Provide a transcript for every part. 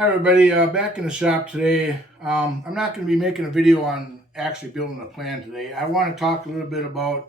Hi everybody, back in the shop today. I'm not going to be making a video on actually building a plan today. I want to talk a little bit about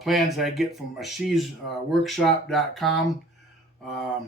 plans that I get from workshop.com. I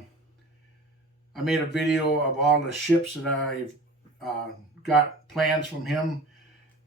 made a video of all the ships that I've got plans from him,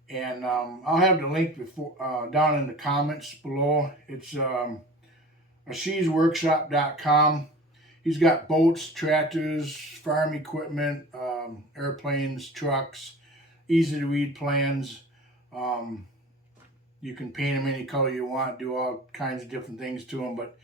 and I'll have the link before down in the comments below. It's workshop.com. He's got boats, tractors, farm equipment, airplanes, trucks, easy to read plans. You can paint them any color you want, do all kinds of different things to them. But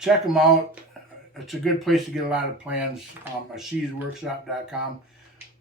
check them out. It's a good place to get a lot of plans, workshop.com.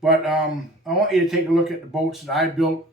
But I want you to take a look at the boats that I built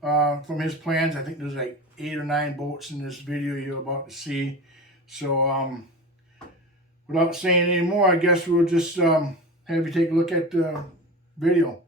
from his plans. I think there's like 8 or 9 boats in this video you're about to see. So without saying any more, I guess we'll just have you take a look at the video.